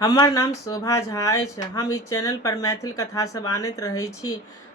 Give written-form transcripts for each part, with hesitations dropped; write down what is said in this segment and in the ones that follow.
हमर नाम शोभा झा अछि। हम इस चैनल पर मैथिल कथा सब आनैत रहै छी।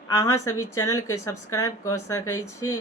अहाँ सब इस चैनल के सब्सक्राइब कऽ सकै छी।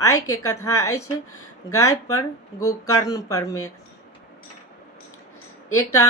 आइ के कथा अछि गाय पर गोकर्ण पर में। एकटा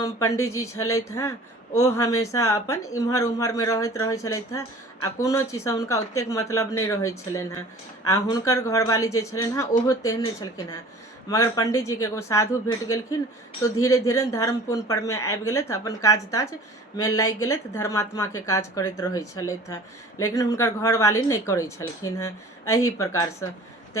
पंडित जी छलथि हैं। ओ हमेशा अपन इम्हर उम्हर में रहैत रहै छलथि हैं आ कोनो चीज से हुनका ओतेक मतलब नहीं रहै छलनि हैं। आ हुनकर घरवाली जे छलनि हैं ओहो तेहने छलखिन हैं। मगर पंडित जी के एगो साधु भेट गेलखिन तो धीरे धीरे धर्म पुण्य पर में आबि गेलथि, अपन काज ताज में लागि गेलथि, धर्मात्मा के काज करैत रहै छलथि हैं। लेकिन हुनकर घरवाली नहीं करै छलखिन हैं। एही प्रकार से तो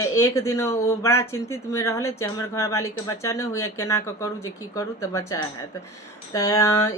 एक दिन वो बड़ा चिंतित में रहले जे हमर घरवाली के बच्चा नहीं हुए, केना के करू जे की करू तो बच्चा हैत। तो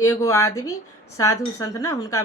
एगो आदमी साधु संत ना हुनका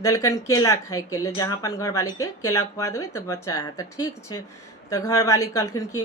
देलकन केला खाए के लिए, जहाँ अपन घरवाली के केला खुआ देबै तो बच्चा हैत। तो ठीक है। तो घरवाली कहलखिन कि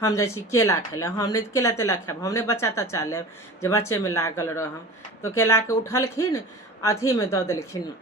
हम जाइ छी केला खाय ले, हम नहीं केला तेला खाब, हम नहीं बच्चा तच्चा लेब जे बच्चे में लागल रहम। तो केला के उठलखिन, अथी में दऽ देलखिन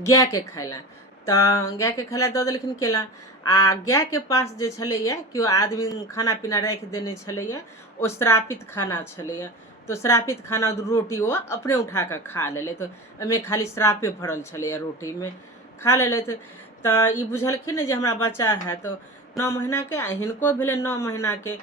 गाय के खाय ले। तो गाय के खाय ले दऽ देलखिन केला। आ गाय के पास जे छलैया केओ आदमी खाना पीना राखि देने छलैया, ओ श्रापित खाना छलैया। तो श्रापित खाना रोटी वो अपने उठा कर खा लेले। तो ओहिमे खाली श्रापे भरल छलैया रोटी में, खा लेले। तो ई बुझलखिन जे हमरा बच्चा है। तो 9 महीना के आ हिनको भेले 9 महीना के।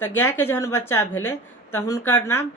तो गाय के जहन बच्चा भेले तो हुनकर नाम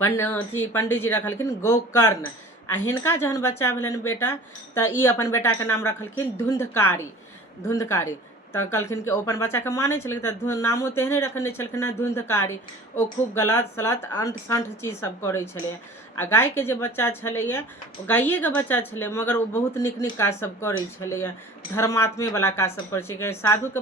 पंडित जी रखलखिन गोकर्ण। आ हिनका जहन बच्चा भेलन बेटा तो ई अपन बेटा के नाम रखलखिन धुंधकारी। तो कहलखिन कि ओ अपन बच्चा के माने छलखिन, तो नामो तेहने रखने छलखिन हैं धुंधकारी। ओ खूब गलत सलत अंट संठ चीज सब करे छले। आ गाय के जे बच्चा छलैया गाये के बच्चा छले, मगर वो बहुत निक निक काज सब करे छलैया, धर्मात्मे वाला काज सब करे छले। साधु के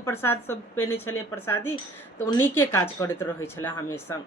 प्रसाद सब पेने छले प्रसादी, तो नीके काज करैत रहे छले हमेशा।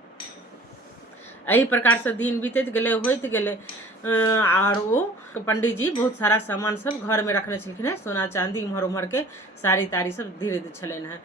एही प्रकार से दिन बीतत गेले, होइत गेले। और वो पंडित जी बहुत सारा सामान सब घर में रखने छलखिन हैं, सोना चांदी इम्हर उम्हर के साड़ी ताड़ी सब धीरे धीरे छलन हैं।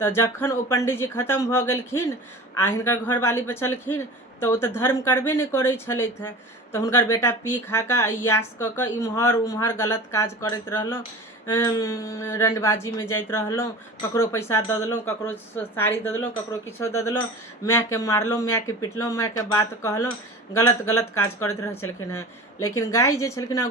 तो जखन वो पंडित जी खत्म भ गेलखिन आ हिनकर घरवाली बचलखिन, तो वो तो धर्म करबे नहीं करे छलथि हैं। तो हुनकर बेटा पी खा के अयास क के इम्हर उम्हर गलत काज करैत रहलो, रंडबाजी में जाइत रहलो, ककरो पैसा दऽ देलो, ककरो साड़ी दऽ देलो, ककरो किछो दऽ देलो, माय के मारलो, माय के पिटलो, माय के बात कहलो, गलत गलत काज करैत रहै छलखिन हैं। लेकिन गाय जे छलखिन हैं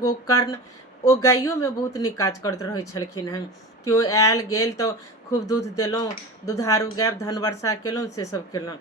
गोकर्ण, ओ गाइयो में बहुत नीक काज करैत रहै छलखिन हैं। केओ आयल गेल तो खूब दूध देलहुँ, दुधारू गाय धन वर्षा केलहुँ, से सब केलहुँ।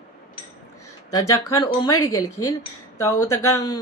तो जखन ओ मरि गेलखिन तो ओ तो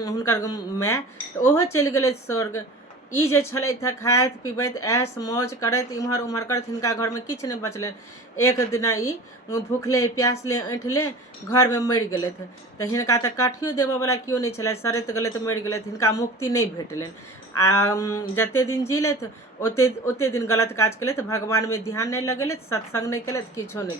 हुनकर माय तो ओहो चलि गेलै स्वर्ग। ई जे छलथि हैं खाइत पीबैत ऐश मौज करैत इम्हर उम्हर करैत, हिनका घर में किछु नहीं बचलनि। एक दिना ई भूखले प्यासले ऐंठले घर में मरि गेलथि। तो हिनका तो काठियो देबऽ वाला केओ नहीं छलै, सड़ैत गेलथि मरि गेलथि, हिनका मुक्ति नहीं भेटलनि। आ जते दिन जीलथि ओते दिन गलत काज केलथि, भगवान में ध्यान नहीं लगेलथि, सत्संग नहीं केलथि, किछो नहीं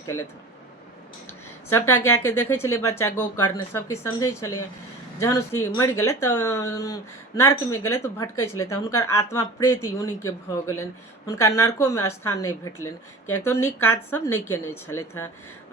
केलथि। सबटा गाय के देखे छले बच्चा गोकर्ण, सब किछु समझे छले। जहन सी मरि गेले तो नर्क में गेले तो भटकै छले, तो हुनकर आत्मा प्रेत योनि के भ गेलनि, हुनका नरको में स्थान नहीं भेटलनि, कियाकि तो नीक काज सब नहीं केने छलथि हैं।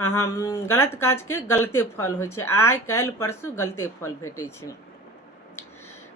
हम गलत काज के गलते फल होइ छै, आइ काल्हि परसू गलते फल भेटै छै।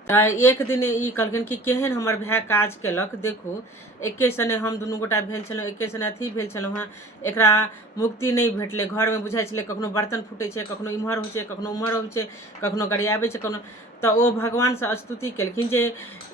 तो एक दिन ई कहलखिन कि केहन हमर भाय काज केलक, देखू एके सने हम दुनू गोटा भेल छलहुँ, एके सने अथी भेल छलहुँ हैं, एकरा मुक्ति नहीं भेटलै। घर में बुझाइ छलै कखनो बर्तन फूटै छै, कखनो इम्हर होइ छै, कखनो उम्हर होइ छै, कखनो गरियाबै छै, कखनो। तो ओ भगवान से स्तुति केलखिन जे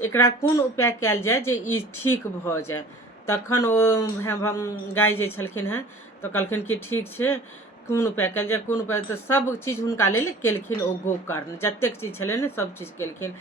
एकरा कोन उपाय कयल जाय जे ई ठीक भ जाय। तखन ओ गाय जे छलखिन हैं तो कहलखिन कि ठीक छै, कोन उपाय कयल जाय, कोन उपाय। तो सब चीज हुनका लेल केलखिन ओ गोकर्ण, जतेक चीज छलनि सब चीज केलखिन।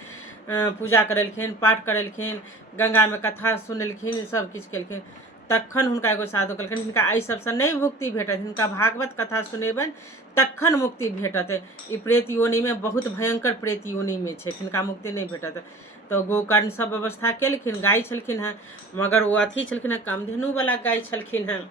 पूजा करेलखिन, पाठ करेलखिन, गंगा में कथा सुनेलखिन, सब किछु केलखिन। तखन हुनका एगो साधु कहलखिन हिनका एहि सबसे नहीं मुक्ति भेटत, हिनका भागवत कथा सुनेबनि तखन मुक्ति भेटत। ई प्रेत योनि में बहुत भयंकर प्रेत योनि में छै, हिनका मुक्ति नहीं भेटत। तो गोकर्ण सब व्यवस्था केलखिन, गाय छलखिन हैं, मगर वो अथी छलखिन हैं कामधेनु वाला गाय छलखिन हैं।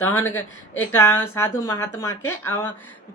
तहन एक साधु महात्मा के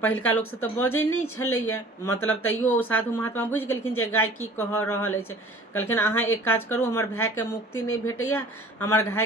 पहिलका लोक से तो बजै नहीं छलैया, मतलब तैयो साधु महात्मा बुझि गेलखिन जे गाय की कह रहल अछि। कहलखिन अहाँ एक काज करू, हमर भाय के मुक्ति नहीं भेटैया, हमर भाय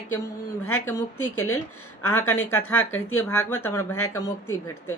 के मुक्ति के लेल अहाँ कनि कथा कहितियै भागवत, हमर भाय के मुक्ति भेटतै।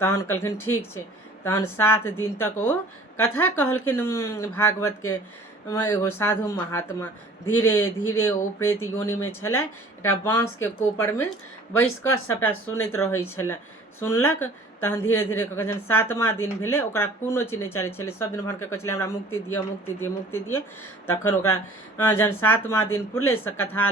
तहन कहलखिन ठीक छै। तहन 7 दिन तक ओ कथा कहलखिन भागवत के। एगो साधु महात्मा धीरे धीरे ओ प्रेत योनि में छलै, एकटा बाँस के कोपर में बैस कऽ सबटा सुनैत रहै छलै। सुनलक तहन धीरे धीरे कऽ जहन 7वाँ दिन भेलै ओकरा कोनो चीज नहि चाहै छलै, सब दिन भर के कहै छलै हमरा मुक्ति दिअ मुक्ति दिअ मुक्ति दिअ। तखन ओकरा जहन 7वाँ दिन पुरलै से कथा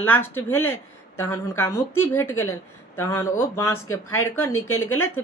लास्ट भेलै तहन हुनका मुक्ति भेट गेलनि। तहन ओ बाँसके फाड़ि कऽ निकलि गेलथि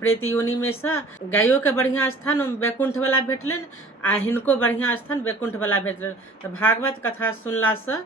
प्रेत योनिमे सँ। गायोके बढ़िआँ स्थान वैकुण्ठवला भेटलनि आ हिनको बढ़िआँ स्थान वैकुण्ठवला भेटलनि। तऽ भागवत कथा सुनलासँ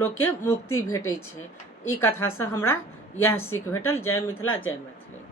लोकके मुक्ति भेटै छै। ई कथासँ हमरा यह सीख भेटल। जय मिथिला जय मैथिली।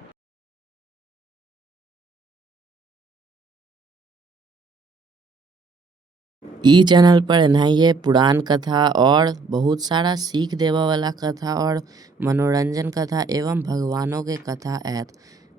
ई चैनल पर एनाहिए पुराण कथा और बहुत सारा सीख देबऽ वाला कथा और मनोरंजन कथा एवं भगवानों के कथा आयत।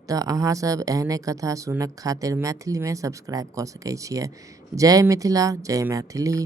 तऽ अहाँ सब एहने कथा सुनक खातिर मैथिली में सब्सक्राइब कऽ सकै छियै। जय मिथिला जय मैथिली।